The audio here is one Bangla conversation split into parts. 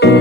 हेलो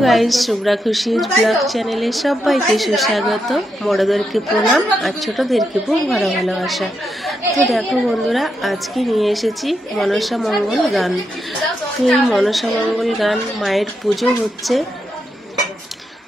गाइस, शुभ्रा खुशी ब्लॉग चैनेले सबाइके सुस्वागत। बड़ोदेरके प्रणाम और छोटोदेरके खूब भालो भालोबासा। तो देखो बंधुरा, आज के निये एसेछि मनसा मंगल गान। तो ये मनसा मंगल गान मायेर पुजो होच्छे।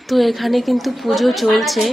तो एखाने किन्तु पुजो चलछे।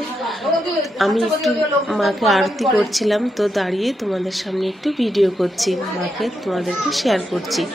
आमी एकटु माके आरती करछिलाम, तो दाड़िये तोमादेर सामने एकटु भिडियो करछि, माके तोमादेरके शेयर करछि।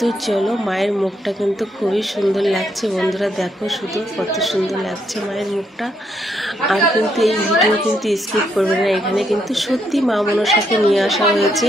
तो चलो, मायेर मुखटा किन्तु खूबই सुंदर लागছে बंधुरा। देखो शुधु कत सुंदर लागছে मायेर मुखटा। আর কিন্তু এই ভিডিও কিন্তু স্কিপ করবে না। এখানে কিন্তু সত্যি মা মনসাকে নিয়ে আসা হয়েছে।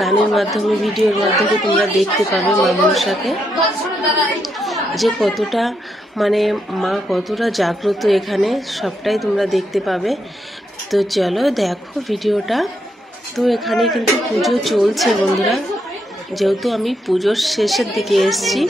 গানের মাধ্যমে, ভিডিওর মাধ্যমে তোমরা দেখতে পাবে মা মনসাকে যে কতটা মানে মা কতটা জাগ্রত এখানে, সবটাই তোমরা দেখতে পাবে। তো চলো দেখো ভিডিওটা। তো এখানে কিন্তু পুজো চলছে বন্ধুরা, যেহেতু আমি পুজোর শেষের দিকে এসেছি।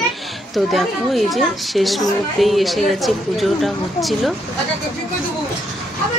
তো দেখো এই যে শেষ মুহূর্তেই এসে গেছে, পুজোটা হচ্ছিল।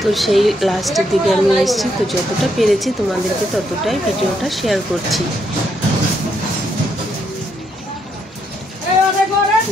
তো সেই লাস্টের দিকে আমি এসেছি। তো যতটা পেরেছি তোমাদেরকে ততটাই ভিডিওটা শেয়ার করছি।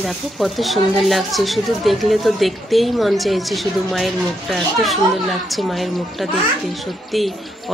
দেখো কত সুন্দর লাগছে, শুধু দেখলে তো দেখতেই মন চাইছে। শুধু মায়ের মুখটা এত সুন্দর লাগছে, মায়ের মুখটা দেখতে সত্যি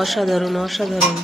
অসাধারণ অসাধারণ।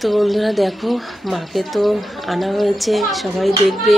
তো বন্ধুরা দেখো, মাকে তো আনা হয়েছে, সবাই দেখবে।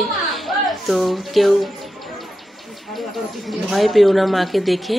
তো কেউ ভয় পেও না মাকে দেখে।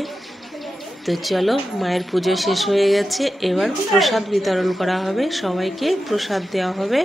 তো চলো, মায়ের পুজো শেষ হয়ে গেছে। এবার প্রসাদ বিতরণ করা হবে, সবাইকে প্রসাদ দেওয়া হবে।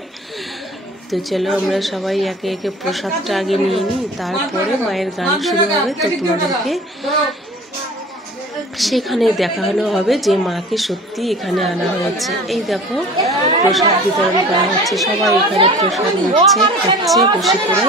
তো চলো আমরা সবাই একে একে প্রসাদটা আগে নিয়ে নিই, তারপরে মায়ের গান শুরু হবে। তো তোমাদেরকে সেখানে দেখানো হবে যে মাকে সত্যি এখানে আনা হয়েছে। এই দেখো প্রসাদ বিতরণ করা হচ্ছে, সবাই এখানে প্রসাদ নিচ্ছে, খাচ্ছে বসে করে।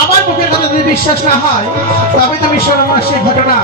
আমার মুখের কথা যদি বিশ্বাস না হয় তবে তুমি শোনো মা সেই ঘটনা।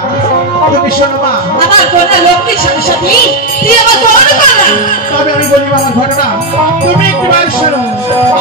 তুমি শোনো মা, আমার কন্যা লক্ষ্মীর সাথে সাথে তুই আমার বড় কন্যা। তবে আমি বলি আমার ঘটনা, তুমি একবার শোনো।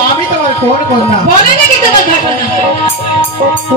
আমি তোমার কোন কন্যা বলে নাকি তোমার ঘটনা?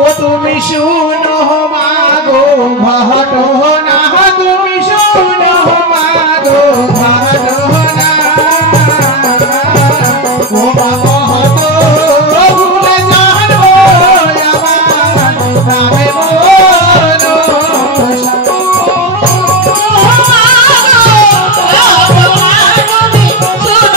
ও তুমি শোনো মা গো ঘটনা, তুমি শোনো মা গো ঘটনা। ও মা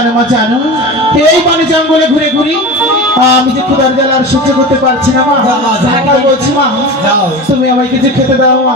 জানো মা জানো, এই বনে জঙ্গলে ঘুরে ঘুরি আমি যে ক্ষুধার জ্বালা আর সহ্য করতে পারছি না মা। তাই বলছি মা, তুমি আমায় কিছু খেতে দাও মা।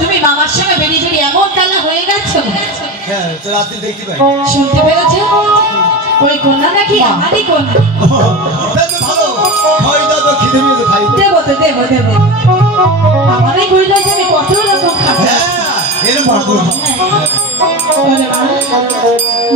তুমি মামার সঙ্গে বেরিয়ে বেরিয়ে এমন কালা হয়ে গেছো। হ্যাঁ, তো রাতে দেখতে পাই। শুনতে পেরেছো? ওই কন্যা নাকি আমারই কন্যা। ভালো খাই দাও তো, খিদে পেয়েছে খাই। দেবো তো, দেবো দেবো। আমারই কইলা যে আমি কত রকম খাবো। হ্যাঁ, এরকম ভালো।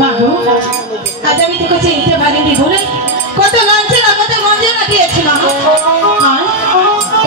মা গো, আজ আমি তোকে চিনতে পারিনি বলে কত লাঞ্ছনা কত গঞ্জনা দিয়েছি মা।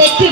একটি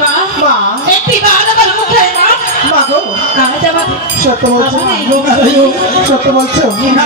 বার আমার মুখে না মা গো, কাজ আমার সত্য বলছো সত্য বলছো মা।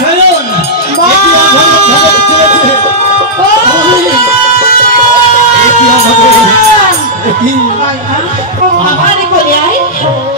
আমারই কোলে আয়,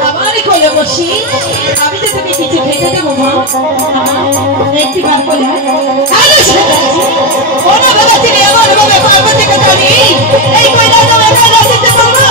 আমারই কোলে বসি, আমি তো তুমি কিছু খেতে দেবো মা। একটি বার কোলে আয়। ওরা বলেছি আমার বাবা পার্বতীকে জানি এই কইলা তোমার কাছে দিতে পারবো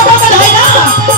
আমাকে হয় না।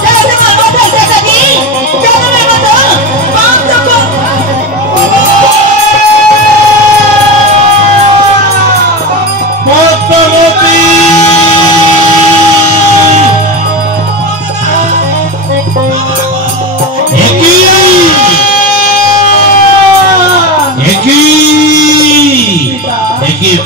যারা তোমার মাথায় টাকা দিই জন্মের মতো পাঁচ যখন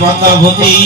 পদ্মাবতী,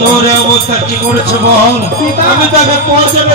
তোর অবস্থা কি করেছে বল? আমি তাকে পৌঁছাবে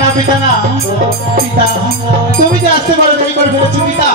না পিতা না পিতা, তুমি যে আসতে পারো দেরি করে ফেলেছো পিতা,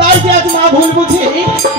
তাই যে আজ মা ভুল বুঝি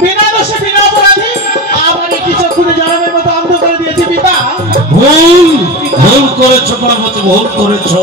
বিনা দোষে বিনা অপরাধে আমার একটি চক্ষুতে জন্মের মতো অন্ধ করে দিয়েছে পিতা। ভুল করেছো পার্বতী, ভুল করেছো।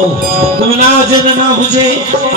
তুমি না জেনে না বুঝে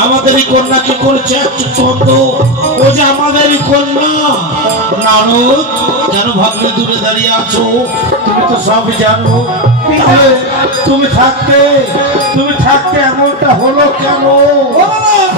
আমাদের এই কন্যাকে করেছে একটু চন্দ। ও যে আমাদেরই কন্যা। নারদ, কেন ভাবলে দূরে দাঁড়িয়ে আছো? তুমি তো সবই জানো। তুমি থাকতে এমনটা হলো কেন?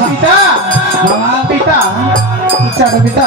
পিতা পিতা জানো পিতা,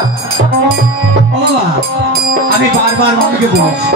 আমি বারবার মামিকে বলেছি,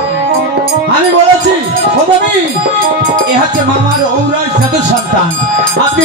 আমি বলেছি ও মামি, এ হচ্ছে মামার ঔরার যত সন্তান, আপনি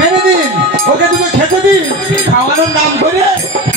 মেনে দিন, ওকে তুমি খেতে দিন, খাওয়ানোর নাম করে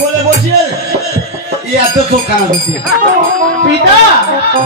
বলে বসিয়ে এত তো কানা দিচ্ছে পিতা।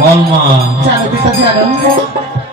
বল মা। জানো পিতা জানো,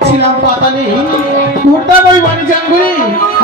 ছিলাম পাতালে ঘুরতাম ওই বনে জঙ্গলে,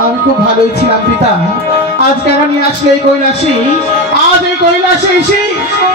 আমি খুব ভালোই ছিলাম পিতা। আজ কেন নিয়ে আসলে এই কৈলাসে? আজ এই কৈলাসে এসে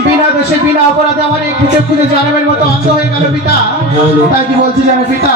বিনা দোষে বিনা অপরাধে আমার এই খুঁজে খুঁজে জন্মের মতো অন্ধ হয়ে গেল পিতা। তাই কি বলছি জানো পিতা,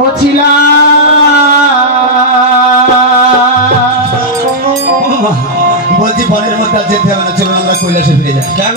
ও বলছি বনের মধ্যে যেতে হবে না, চলুন আমরা কৈলাসে ফিরে যাই। কেন?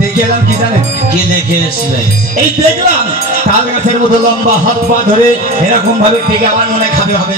দেখে এলাম কি জানেন? কি দেখে এসেছিলেন? এই দেখলাম তাল গাছের মতো লম্বা হাত পা ধরে এরকম ভাবে থেকে আমার মনে খাবে ভাবে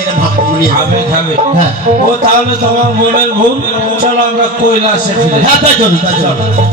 খাবে। হ্যাঁ, ও তাহলে তোমার মনের ভুল। চলো আমরা কৈলাসে ফিরে যাই। হ্যাঁ তাই চলুন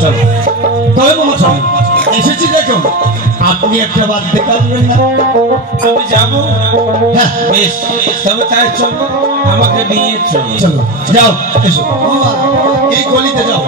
চলো। তবে মহাশয় এসেছি দেখুন, আপনি একটা বাদ দিতে পারবেন না? আমি যাবো। হ্যাঁ বেশ, তবে তাই চলো, আমাকে নিয়ে চলো। চলো যাও, এসো এই গলিতে যাও।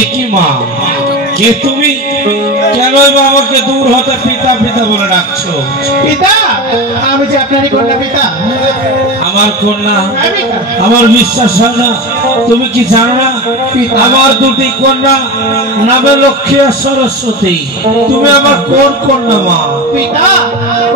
একই মা, কে তুমি? কেন আমাকে দূর হতে পিতা পিতা বলে ডাকছো? পিতা, আমি যে আপনারই কন্যা পিতা। আমার কন্যা? আমার বিশ্বাস হয় না। তুমি কি জানো না আমার দুটি কন্যা নামে লক্ষ্মী আর সরস্বতী? তুমি আমার কোন কন্যা মা? পিতা,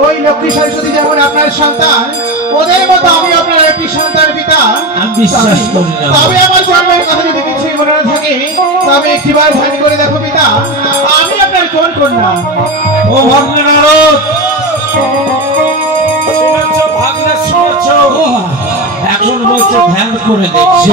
ওই লক্ষ্মী সরস্বতী যেমন আপনার সন্তান, ওদের মতো আমি আপনার একটি সন্তান পিতা। আমি বিশ্বাস করি না। তবে আমার জন্মের কথা যদি কিছু মনে না থাকে, তবে একটিবার ধ্যান করে দেখো পিতা, আমি আপনার কোন কন্যা। ও ভাগ্নে নারদ, এখন বলছে ধ্যান করে দেখছি।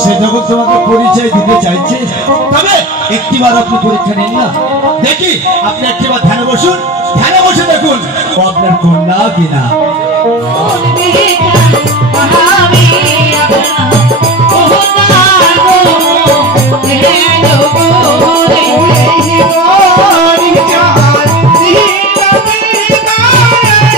সে যখন তোমাকে পরিচয় দিতে চাইছে, তবে একটিবার আপনি পরীক্ষা নিন না, দেখি আপনি একটিবার ধ্যানে বসুন, ধ্যানে বসে দেখুন আপনার কন্যা কিনা।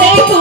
দেখো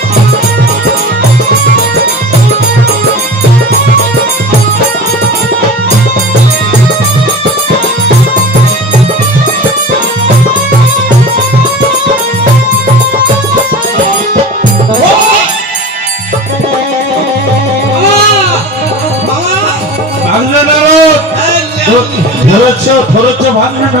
ধরেছ ভাবনা না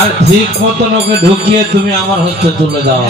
আর ঠিক মতন ওকে ঢুকিয়ে তুমি আমার হচ্ছে তুলে দাও।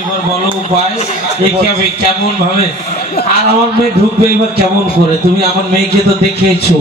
এবার বলো উপায় কেমন ভাবে আর আমার মেয়ে ঢুকবে এবার কেমন করে? তুমি আমার মেয়েকে তো দেখেছো,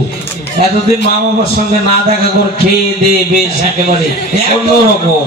এতদিন মা বাবার সঙ্গে না দেখা করে খেয়ে দিয়ে বেশ একেবারে অন্যরকম।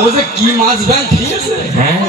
ও যে কি মাছ ব্যাং খেয়েছে। হ্যাঁ